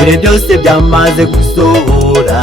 dore byose byamaze gusohora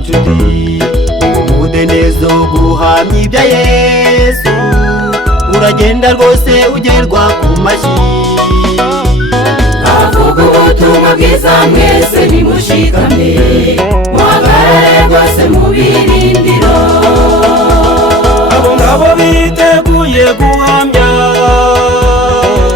nshuti. Umudendezo guhamya ibya Yesu, uragenda rwose ugerwa ku mashyi. abavuga ubutumwa bwiza mwese nimushikame, muhagarare rwose mu birindiro. abo ngabo biteguye guhamya,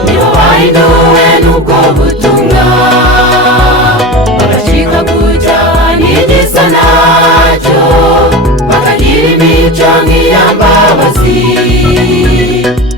nibo bahinduwe n'ubwo butumwa, bagacika kujya n'igisa nacyo, bakagira imico nk'iyambabazi.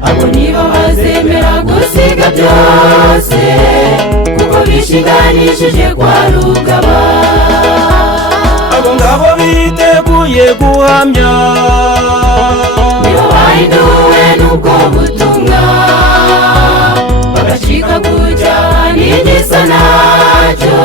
abo nibo bazemera gusiga byose, kuko bishinganishije kwa rugaba. abo ngabo biteguye guhamya, nibo bahinduwe n'ubwo butumwa, bagacika kujya n'igisa nacyo,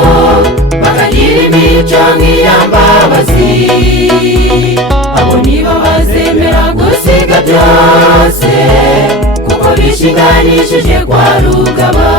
bakagira imico nk'iyambabazi. abo nibo bazemera gusiga byose, kuko bishinganishije kwa rugaba.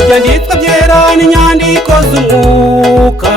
ibyanditswe byera n'inyandiko z'umwuka,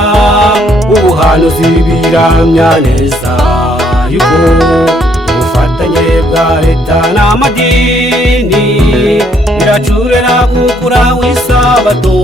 ubuhanuzi biramya neza yuko ubufatanye bwa leta n'amadini biracurera gukura w'isabato.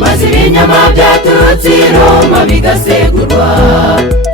maze ibinyama byaturutse i Roma bigasegurwa,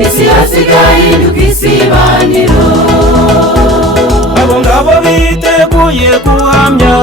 isi yose igahinduka isibaniro. abo ngabo biteguye guhamya,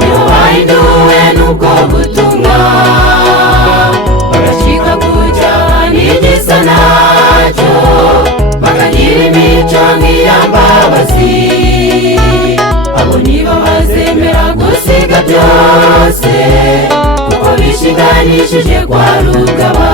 nibo bahinduwe n'ubwo butumwa, bagacika kujya n'igisa nacyo, bakagira imico nk'iyambabazi. abo nibo bazemera gusiga byose, kuko bishinganishije kwa rugaba.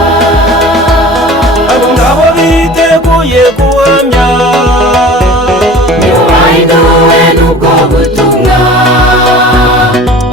abo ngabo biteguye guhamya, nibo bahinduwe n'ubwo butumwa,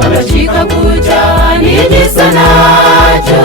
bagacika kujya n'igisa nacyo,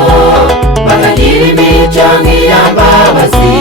bakagira imico nk'iyambabazi.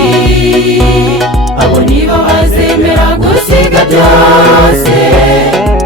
abo nibo bazemera gusiga byose,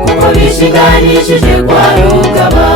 kuko bishinganishije kwa rugaba.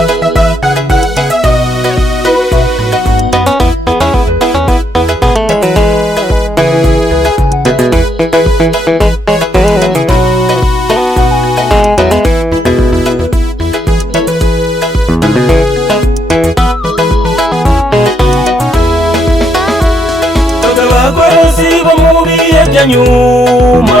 abagorozi bo mu bihe bya nyuma,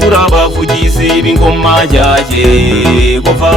turabavugizi b'ingoma ya Yehova,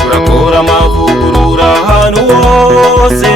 turakora amavugurura ahantu hose,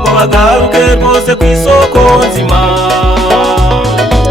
ngo bagaruke rwose ku isoko nzima.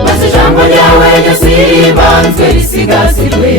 maze ijambo ryawe ryose ribanzwe risigasirwe,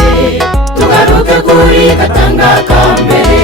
tugaruke kuri Gatanga ka mbere.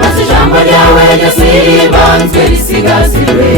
maze ijambo ryawe ryose ribanzwe risigasirwe,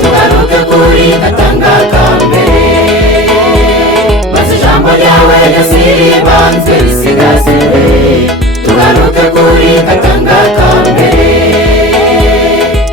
tugaruke kuri Gatanga ka mbere. maze ijambo ryawe ryose ribanzwe risigasirwe, tugaruke kuri Gatanga ka mbere.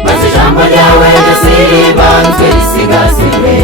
maze ijambo ryawe ryose ribanzwe risigasirwe,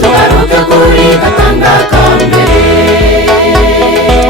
tugaruke kuri Gatanga ka mbere.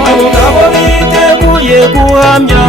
abo ngabo biteguye guhamya,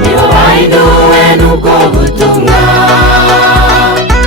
nibo bahinduwe n'ubwo butumwa,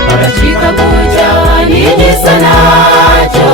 bagacika kujya n'igisa nacyo,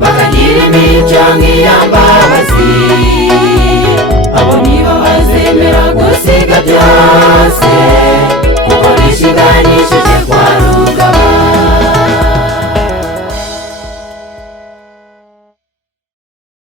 bakagira imico nk'iyambabazi. abo nibo bazemera gusiga byose,